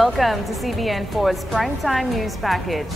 Welcome to CBN4's Primetime News Package.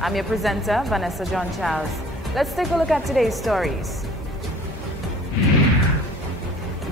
I'm your presenter, Vanessa John Charles. Let's take a look at today's stories.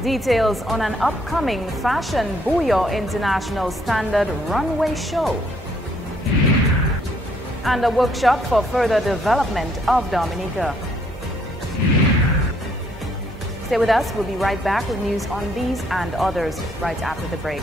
Details on an upcoming Fashion Bouillon International Standard runway show. And a workshop for further development of Dominica. Stay with us, we'll be right back with news on these and others right after the break.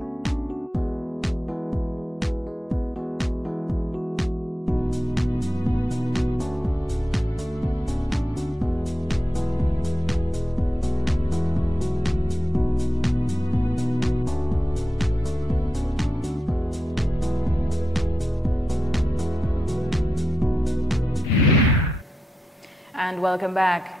And welcome back.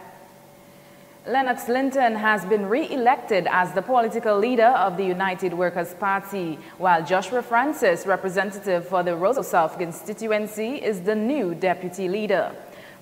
Lennox Linton has been re-elected as the political leader of the United Workers' Party, while Joshua Francis, representative for the Roseau South constituency, is the new deputy leader.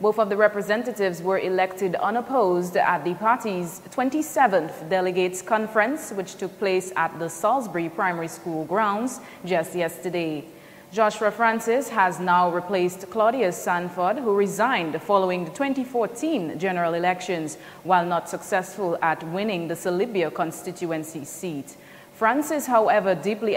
Both of the representatives were elected unopposed at the party's 27th Delegates Conference, which took place at the Salisbury Primary School grounds just yesterday. Joshua Francis has now replaced Claudius Sanford, who resigned following the 2014 general elections while not successful at winning the Salibia constituency seat. Francis, however, deeply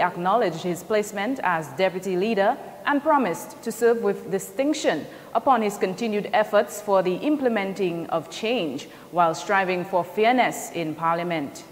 acknowledged his placement as deputy leader and promised to serve with distinction upon his continued efforts for the implementing of change while striving for fairness in Parliament.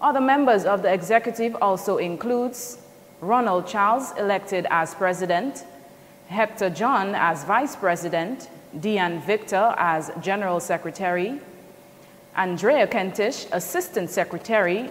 Other members of the executive also includes Ronald Charles, elected as president, Hector John as vice president, Deanne Victor as general secretary, Andrea Kentish, assistant secretary.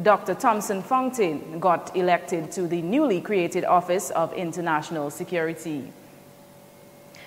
Dr. Thompson Fountain got elected to the newly created Office of International Security.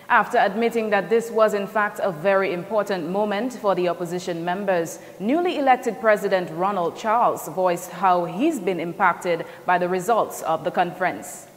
After admitting that this was in fact a very important moment for the opposition members, newly elected President Ronald Charles voiced how he's been impacted by the results of the conference.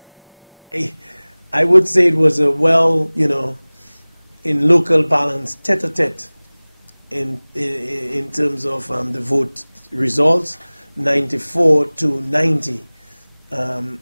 I would say it was a in local parlance, tete-a-tete in terms of the vote results, 94 to 90,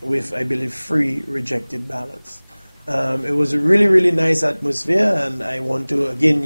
with, I believe, 3 rejected ballots. It was a really, really nice atmosphere, and I want to again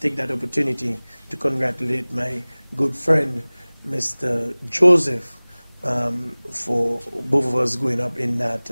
take that opportunity to congratulate my good friend, Mr. Joseph, for both of us going up in that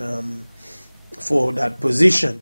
for that position.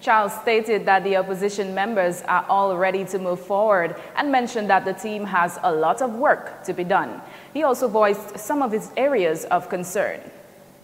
Charles stated that the opposition members are all ready to move forward and mentioned that the team has a lot of work to be done. He also voiced some of his areas of concern.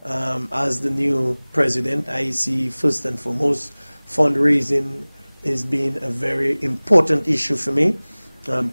As the new president, I see first and foremost fundraising is being a very important issue for me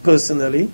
personally,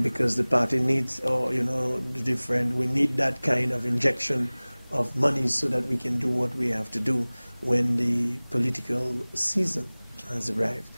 because the party needs, we need that kind of injection of money so that we can do what we have to do when the political season has arrived.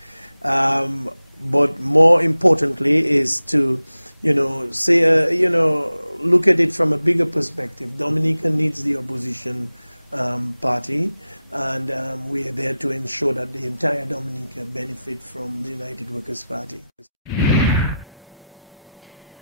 But more importantly is to, look at it from a bigger perspective. Dominica needs the opposition party, and we are there to ensure that the entire Dominica benefit from the United Workers' Party.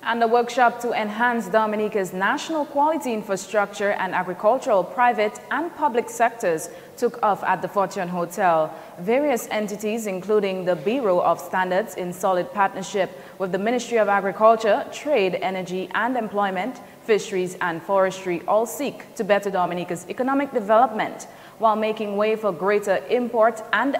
And a workshop to enhance Dominica's national quality infrastructure and agricultural private and public sectors took off at the Fortune Hotel. Various entities, including the Bureau of Standards in solid partnership with the Ministry of Agriculture, Trade, Energy and Employment, Fisheries and Forestry, all seek to better Dominica's economic development while making way for greater import and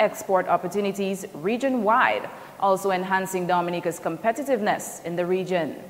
export opportunities region-wide, also enhancing Dominica's competitiveness in the region.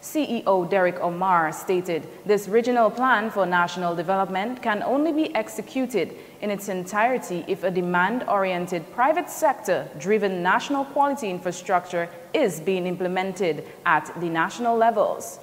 CEO Derek Omar stated this regional plan for national development can only be executed in its entirety if a demand-oriented private sector-driven national quality infrastructure is being implemented at the national levels.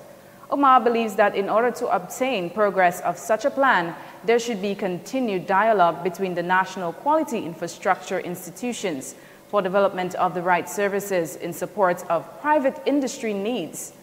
Omar believes that in order to obtain progress of such a plan, there should be continued dialogue between the national quality infrastructure institutions for development of the right services in support of private industry needs.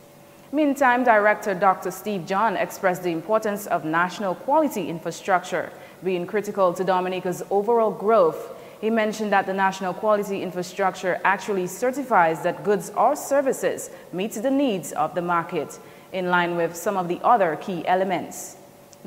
Meantime, Director Dr. Steve John expressed the importance of national quality infrastructure being critical to Dominica's overall growth. He mentioned that the national quality infrastructure actually certifies that goods or services meet the needs of the market, in line with some of the other key elements.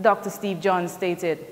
Dr. Steve John stated,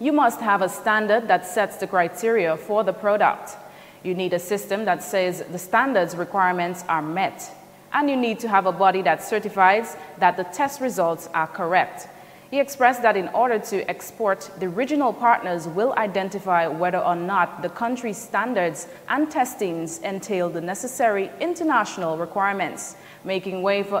"You must have a standard that sets the criteria for the product. You need a system that says the standards requirements are met. And you need to have a body that certifies that the test results are correct." He expressed that in order to export, the regional partners will identify whether or not the country's standards and testings entail the necessary international requirements, making way for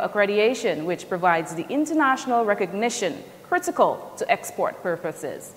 accreditation, which provides the international recognition critical to export purposes.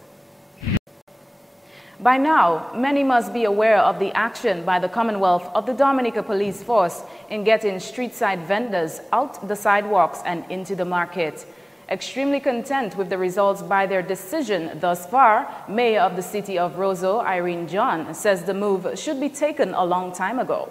By now, many must be aware of the action by the Commonwealth of the Dominica Police Force in getting street-side vendors out the sidewalks and into the market. Extremely content with the results by their decision thus far, Mayor of the City of Roseau, Irene John, says the move should be taken a long time ago.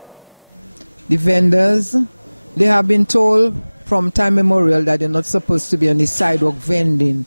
The vendors, they have been told from time immemorial that they're not supposed to be on the sidewalk vending.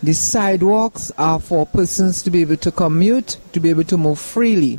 The sidewalks are for persons to be able to commute, to be able to move freely.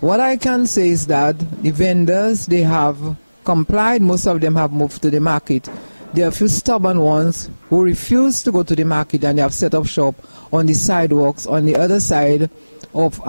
What I can say is that the vendors, they have complied. Most of them have moved to the market. There are a few stubborn ones who refuse to go to the market, and they have set up shop on the sidewalks on the other side of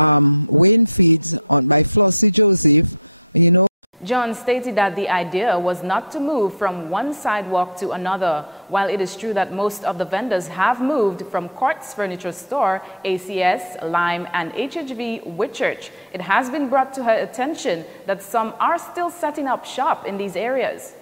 Wayne Feeds by Flossie Joseph, you know. John stated that the idea was not to move from one sidewalk to another. While it is true that most of the vendors have moved from Courts Furniture Store, ACS, Lime, and HHV Whitchurch, it has been brought to her attention that some are still setting up shop in these areas.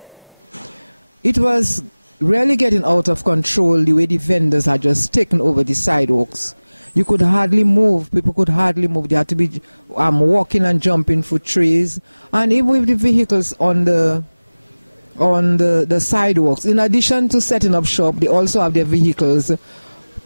It was really getting out of control the way the vendors had just taken over the sidewalks. You could hardly move. People could hardly move. They had to be walking and jumping through trees. And even with the vehicles on the sidewalks, in addition to setting up shop, they also have their vehicles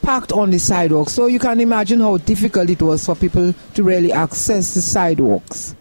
parked on the sidewalks. So you can imagine how difficult it was for people to really access the sidewalks.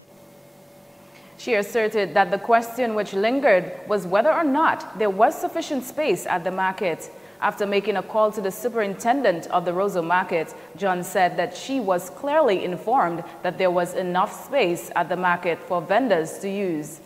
She asserted that the question which lingered was whether or not there was sufficient space at the market. After making a call to the superintendent of the Roseau Market, John said that she was clearly informed that there was enough space at the market for vendors to use.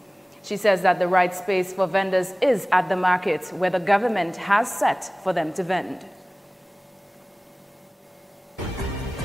She says that the right space for vendors is at the market, where the government has set for them to vend.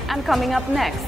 And coming up next,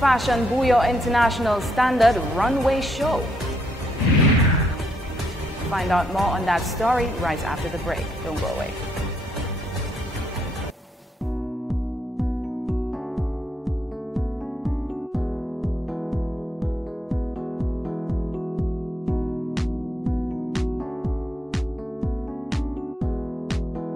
Fashion Bouyon International Standard Runway Show. Find out more on that story right after the break. Don't go away.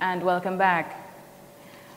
And welcome back.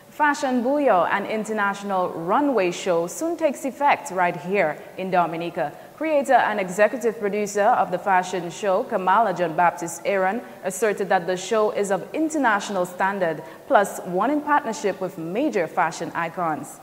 Fashion Bouyon, an international runway show, soon takes effect right here in Dominica. Creator and executive producer of the fashion show, Kamala John Baptist Aaron, asserted that the show is of international standard, plus one in partnership with major fashion icons.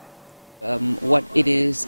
What it is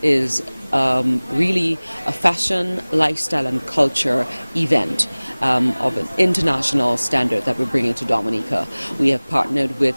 really a fashion, lifestyle and culture event of an international standard that we're bringing to Dominica. We have partnered with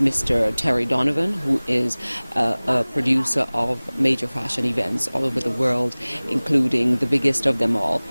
Mr. Terry Donovan, who is a producer of major fashion events all over the world, including the biggest of them all,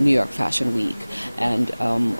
New York Fashion Week. And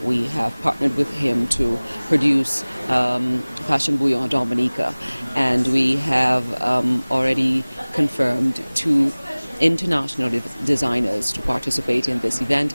we have partnered with him to produce Fashion Bouyon Dominica. And we have already confirmed 2 international designers to participate in this event,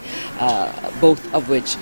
both of which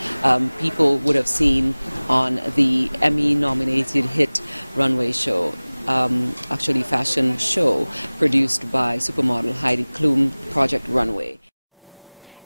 people would have seen on the Emmy-nominated hit runway show, actually fashion show, produced by supermodel Heidi Klum, Project Runway.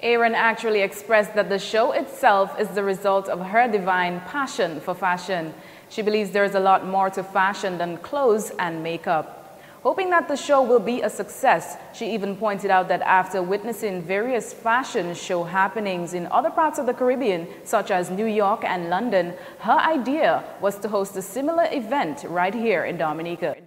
Aaron actually expressed that the show itself is the result of her divine passion for fashion. She believes there is a lot more to fashion than clothes and makeup. Hoping that the show will be a success, she even pointed out that after witnessing various fashion show happenings in other parts of the Caribbean, such as New York and London, her idea was to host a similar event right here in Dominica.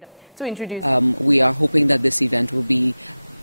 To introduce, we are hoping that this event will be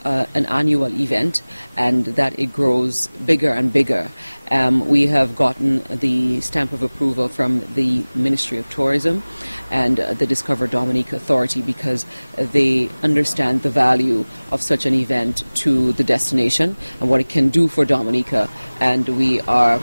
an annual event and that it grows bigger and bigger. We have gotten the stamp of approval from the Ministry of Tourism and the Discover Dominica Authority because they understand the value of such an event to the destination and what it can do for Dominica. And we are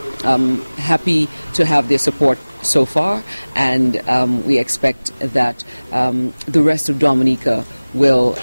happy to have their support so far, and we expect that the rest of Dominica will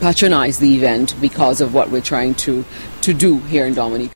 patronize the event because of what we're trying to do here in Dominica.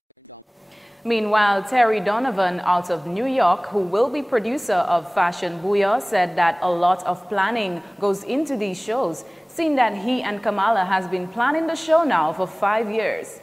Meanwhile, Terry Donovan out of New York, who will be producer of Fashion Booyah, said that a lot of planning goes into these shows, seeing that he and Kamala has been planning the show now for 5 years.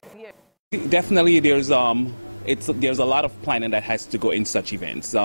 Definitely there's a lot of planning that has to go in such events.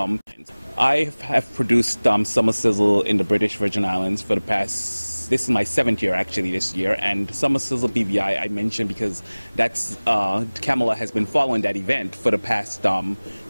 I have produced Summer Sizzle in the British Virgin Islands for the past, this is my 7th year actually this year, and Summer Sizzle BVI I mentioned because that's Kamala has been following that event for the past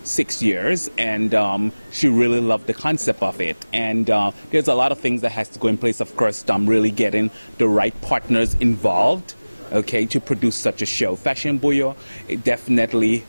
6 years, and she really loved the concept of it. And there's a lot of things that has to go in place, of course, really getting the right partners involved, okay, to produce such a show. Fashion Booyah, it definitely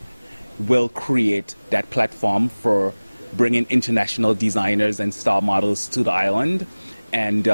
will create that platform for bringing international designers and star models to the island. And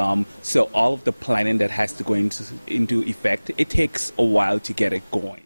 so all of the planning that has to go into effect, it takes a while to get it going.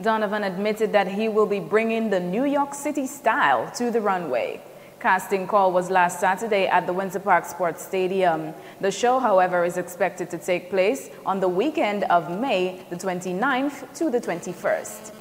Donovan admitted that he will be bringing the New York City style to the runway. Casting call was last Saturday at the Windsor Park Sports Stadium. The show, however, is expected to take place on the weekend of May the 29th to the 21st.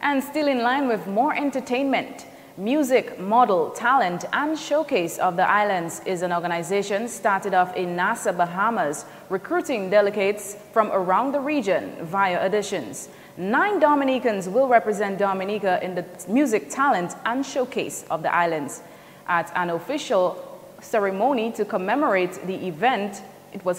And still in line with more entertainment, Music, Model, Talent, and Showcase of the Islands is an organization started off in Nassau, Bahamas, recruiting delegates from around the region via auditions. 9 Dominicans will represent Dominica in the Music, Talent, and Showcase of the Islands. At an official ceremony to commemorate the event, it was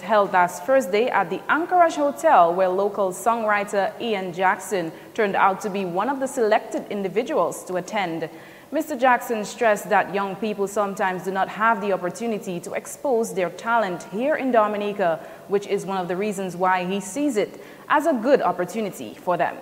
held last Thursday at the Anchorage Hotel, where local songwriter Ian Jackson turned out to be one of the selected individuals to attend. Mr. Jackson stressed that young people sometimes do not have the opportunity to expose their talent here in Dominica, which is one of the reasons why he sees it as a good opportunity for them.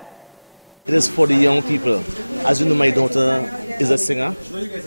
It is for the young people. As you know, my daughter is a singer,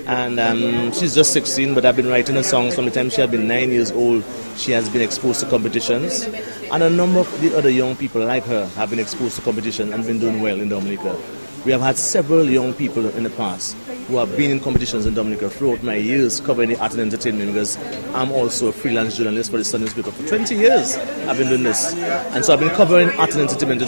and she's just 16, but I've been writing her songs from the time she had been 9 years old. She has been exposed to competitions, and a number of the other young people like her have been exposed to competition and been doing well in Dominica. We have had several young people in the past who have been in competitions in Dominica throughout my years covering the art and entertainment, because I'm also a freelance journalist for the Sun newspaper. For 20 years I've been doing this, and so I've been covering art and entertainment in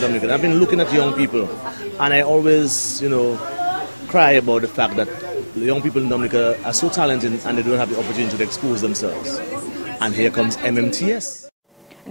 Dominica. I've been looking at young people, and I always, cry about the fact that the young people in Dominica are so talented and they don't have the opportunity to expose themselves. And here comes MMTS.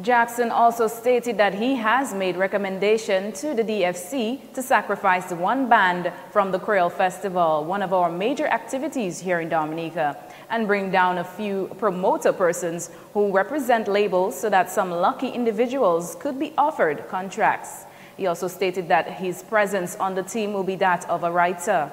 Jackson also stated that he has made recommendation to the DFC to sacrifice one band from the Creole Festival, one of our major activities here in Dominica, and bring down a few promoter persons who represent labels so that some lucky individuals could be offered contracts. He also stated that his presence on the team will be that of a writer.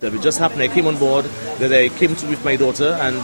It just happened, I came on board, that I came to with my daughter, and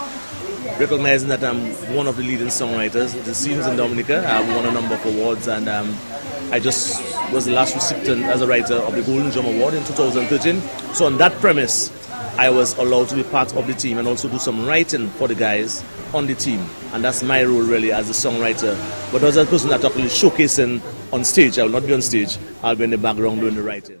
recognizing that I'm one of the leading songwriters. It seems in Dominica, I've won a number of awards, and I just was the last recipient as a writer of the Golden Drum Award in 2013. So on that premise, I was allowed to be part of the team and also do some writing for the guys on the team. And that's my role really as a songwriter. But as a person that's actually showcasing on stage, I will not be on stage, I'll be in the background doing the writing.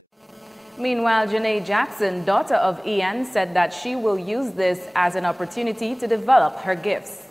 Meanwhile, Janae Jackson, daughter of Ian, said that she will use this as an opportunity to develop her gifts.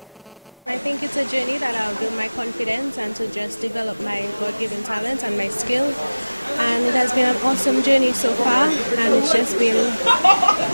I think it's a journey that I'll build my confidence and to just develop my God-given talent and my skill. And it has been an awesome journey so far, and it's just been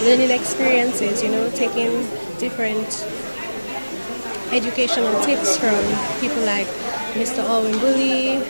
learning experiences, taking different educational tips from people like Mr. Alwyn Bully,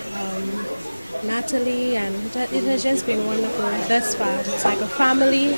Natalie, and it has just been wonderful thus far. It's like a family,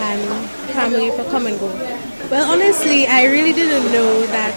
and family for come and go. Well, honestly, I really didn't know that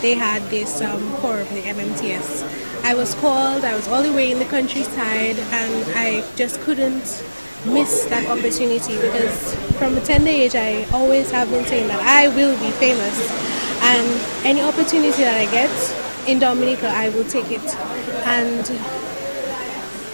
they had this forum, the MMTS. I was called, I was all the way in the countryside, and I just couldn't miss that opportunity because from a tender age I always have been saying that I will be famous, and any opportunity that I get in Dominica I will take it. And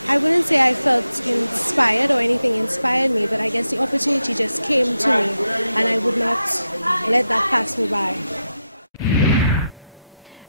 I wouldn't say I felt inspired or anything inspired me, but I guess the opportunity just came to me and I would not let that pass me by.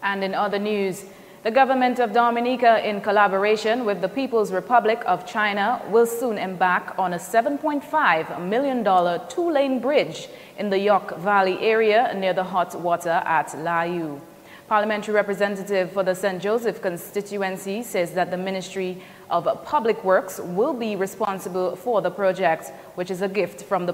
And in other news, the government of Dominica, in collaboration with the People's Republic of China, will soon embark on a $7.5 million two-lane bridge in the York Valley area near the hot water at Layu. Parliamentary representative for the St. Joseph constituency says that the Ministry of Public Works will be responsible for the project, which is a gift from the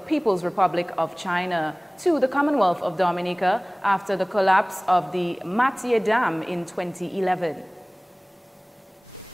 People's Republic of China to the Commonwealth of Dominica after the collapse of the Matye Dam in 2011.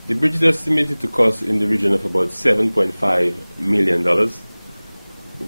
The bridge is estimated to cost in the region of about $7.5 million.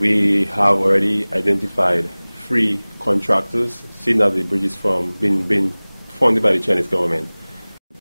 We have already identified 3 contractors, seeing that the bridge is been funded by the Chinese government.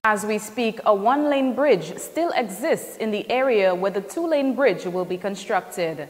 As we speak, a one-lane bridge still exists in the area where the two-lane bridge will be constructed.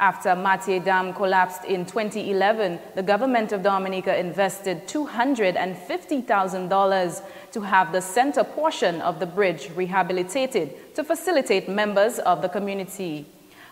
After Matye Dam collapsed in 2011, the government of Dominica invested $250,000 to have the center portion of the bridge rehabilitated to facilitate members of the community.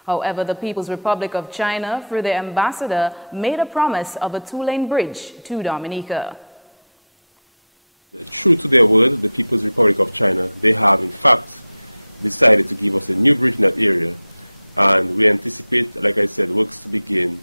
However, the People's Republic of China, through their ambassador, made a promise of a two-lane bridge to Dominica. True to their word, the People's Republic of China, they have in fact decided to give us a new bridge in that area, and we anticipate, like I said, works to begin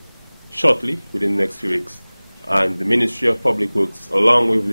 shortly within the next few weeks. And the Ministry of Public Works, along with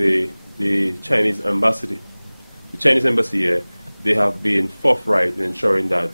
the Chinese embassy here, they have been forthright in ensuring that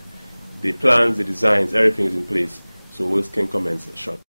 the plans, the designs, everything is in place, so works can commence shortly.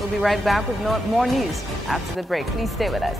We'll be right back with more news after the break. Please stay with us.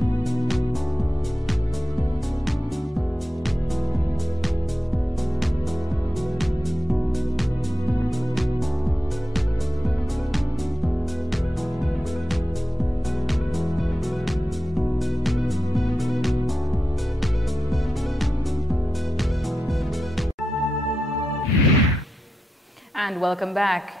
And welcome back.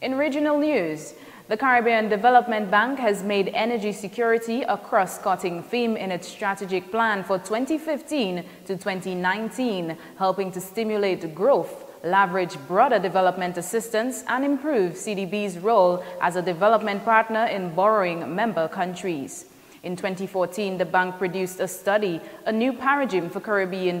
In regional news, the Caribbean Development Bank has made energy security a cross-cutting theme in its strategic plan for 2015 to 2019, helping to stimulate growth, leverage broader development assistance, and improve CDB's role as a development partner in borrowing member countries. In 2014, the bank produced a study, A New Paradigm for Caribbean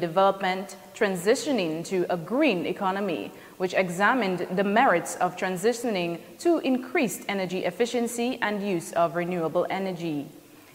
Development, Transitioning to a Green Economy, which examined the merits of transitioning to increased energy efficiency and use of renewable energy.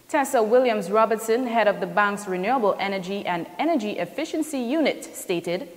Tessa Williams-Robertson, head of the bank's Renewable Energy and Energy Efficiency Unit, stated,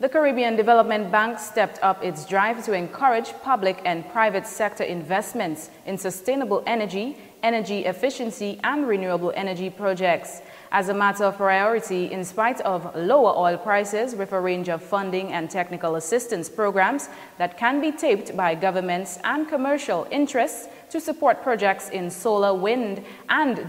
"The Caribbean Development Bank stepped up its drive to encourage public and private sector investments in sustainable energy, energy efficiency, and renewable energy projects as a matter of priority in spite of lower oil prices, with a range of funding and technical assistance programs that can be tapped by governments and commercial interests to support projects in solar, wind, and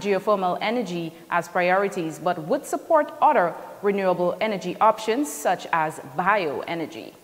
geothermal energy as priorities, but would support other renewable energy options such as bioenergy."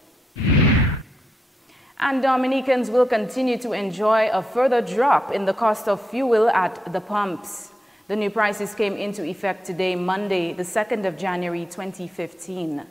And Dominicans will continue to enjoy a further drop in the cost of fuel at the pumps. The new prices came into effect today, Monday, the 2nd of January 2015.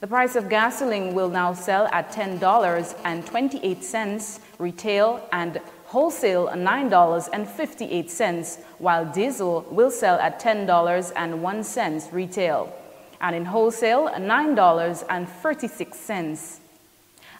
The price of gasoline will now sell at $10.28 retail and wholesale $9.58, while diesel will sell at $10.01 retail, and in wholesale $9.36.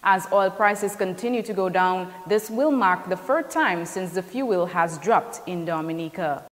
As oil prices continue to go down, this will mark the third time since the fuel has dropped in Dominica.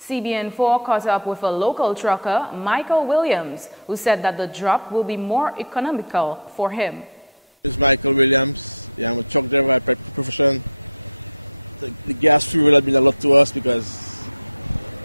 CBN4 caught up with a local trucker, Michael Williams, who said that the drop will be more economical for him. This is Michael Williams. Yeah, I'm a truck driver by profession. The gas fuel has been a lot to us because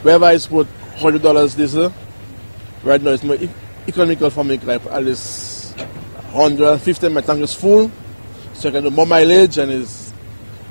wherever I put $100 diesel, right now it's more economical for me, like at least 150, my tank is full, so I can do more mileage and it's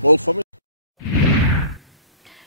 more for me.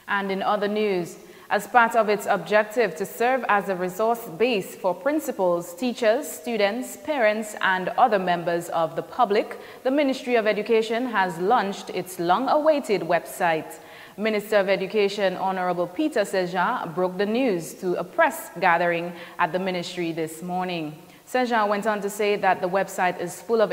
And in other news, as part of its objective to serve as a resource base for principals, teachers, students, parents, and other members of the public, the Ministry of Education has launched its long-awaited website. Minister of Education Honorable Peter Sejan broke the news to a press gathering at the ministry this morning. Sejan went on to say that the website is full of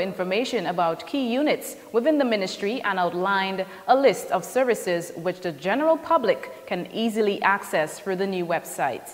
information about key units within the ministry and outlined a list of services which the general public can easily access through the new website.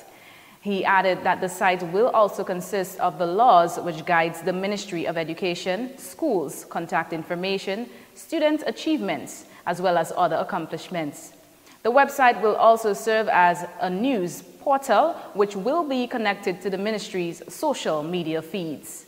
He added that the site will also consist of the laws which guides the Ministry of Education, schools, contact information, student achievements, as well as other accomplishments. The website will also serve as a news portal which will be connected to the ministry's social media feeds.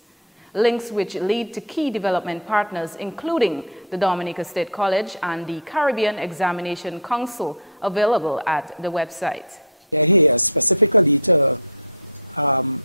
Links which lead to key development partners including the Dominica State College and the Caribbean Examination Council available at the website. They're here specifically to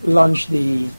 launch the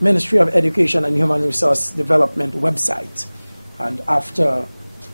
Ministry of Education and Human Resource Development website. And after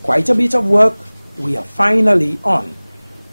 quite a bit of work, we are finally on.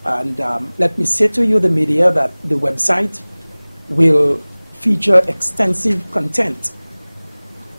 And let me say to you, the media, that the website will feature extensive content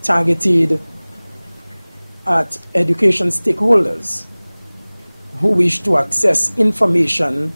targeted at education stakeholders who wish to access information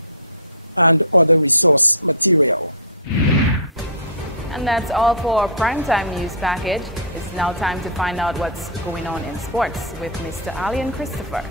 and other resource material. And that's all for our Primetime News Package. It's now time to find out what's going on in sports with Mr. Alien Christopher.